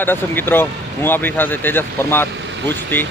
નમસ્કાર દર્શક મિત્રો, હું આપણી સાથે તેજસ પરમાર ભુજથી.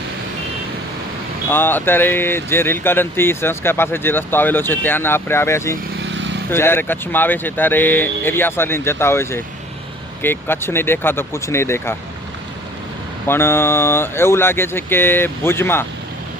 અત્યારે જે રીલ ગાર્ડનથી સંસ્કાર પાસે જે રસ્તો આવેલો છે ત્યાં આપણે આવ્યા છીએ. જ્યારે કચ્છમાં આવે છે ત્યારે એવી આશા લઈને જતા હોય છે કે કચ્છ નહીં દેખા તો કુછ નહીં દેખા. પણ એવું લાગે છે કે ભુજમાં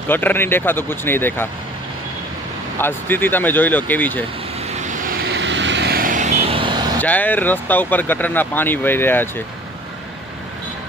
ગટર નહીં દેખા તો કુછ નહીં દેખા. આ સ્થિતિ તમે જોઈ લો કેવી છે. જાહેર રસ્તા ઉપર ગટરના પાણી વહી રહ્યા છે.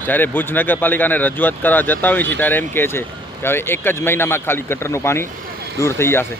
જ્યારે ભુજ નગરપાલિકાને રજૂઆત કરવા જતા હોય છે ત્યારે એમ કહે છે કે હવે એક જ મહિનામાં ખાલી ગટરનું પાણી દૂર થઈ જશે.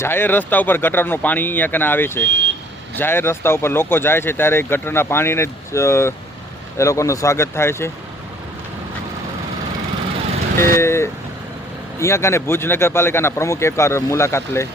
જાહેર રસ્તા ઉપર ગટરનું પાણી અહીંયા કને આવે છે. જાહેર રસ્તા ઉપર લોકો જાય છે ત્યારે ગટરના પાણીને જ એ લોકોનું સ્વાગત થાય છે. એ અહીંયા કને ભુજ નગરપાલિકાના પ્રમુખ એકવાર મુલાકાત લે.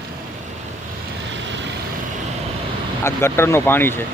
આ ગટરનું પાણી છે.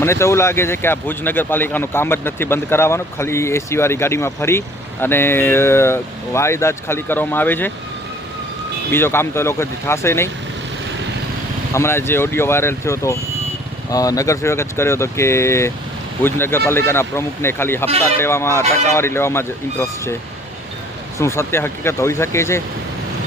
મને તો એવું લાગે છે કે આ ભુજ નગરપાલિકાનું કામ જ નથી બંધ કરાવવાનું. ખાલી એસીવાળી ગાડીમાં ફરી અને વાયદા જ ખાલી કરવામાં આવે છે. બીજો કામ તો એ લોકોથી થશે નહીં. હમણાં જે ઓડિયો વાયરલ થયો હતો, નગરસેવક જ કર્યો હતો કે ભુજ નગરપાલિકાના પ્રમુખને ખાલી હપ્તા લેવામાં, ટકાવારી લેવામાં જ ઇન્ટરેસ્ટ છે. શું સત્ય હકીકત હોઈ શકે છે?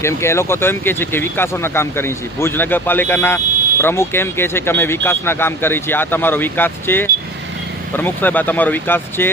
કેમ કે એ લોકો તો એમ કહે છે કે વિકાસોના કામ કરીએ છીએ. ભુજ નગરપાલિકાના પ્રમુખ એમ કહે છે કે અમે વિકાસના કામ કરીએ છીએ. આ તમારો વિકાસ છે પ્રમુખ સાહેબ? આ તમારો વિકાસ છે?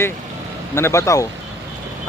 મને બતાવો.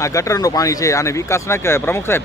આ ગટરનું પાણી છે, આને વિકાસ ના કહેવાય પ્રમુખ સાહેબ.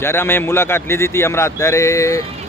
જ્યારે અમે મુલાકાત લીધી હતી હમણાં, ત્યારે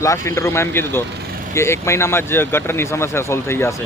લાસ્ટ ઇન્ટરવ્યૂમાં એમ કીધું હતું કે એક મહિનામાં જ ગટરની સમસ્યા સોલ્વ થઈ જશે.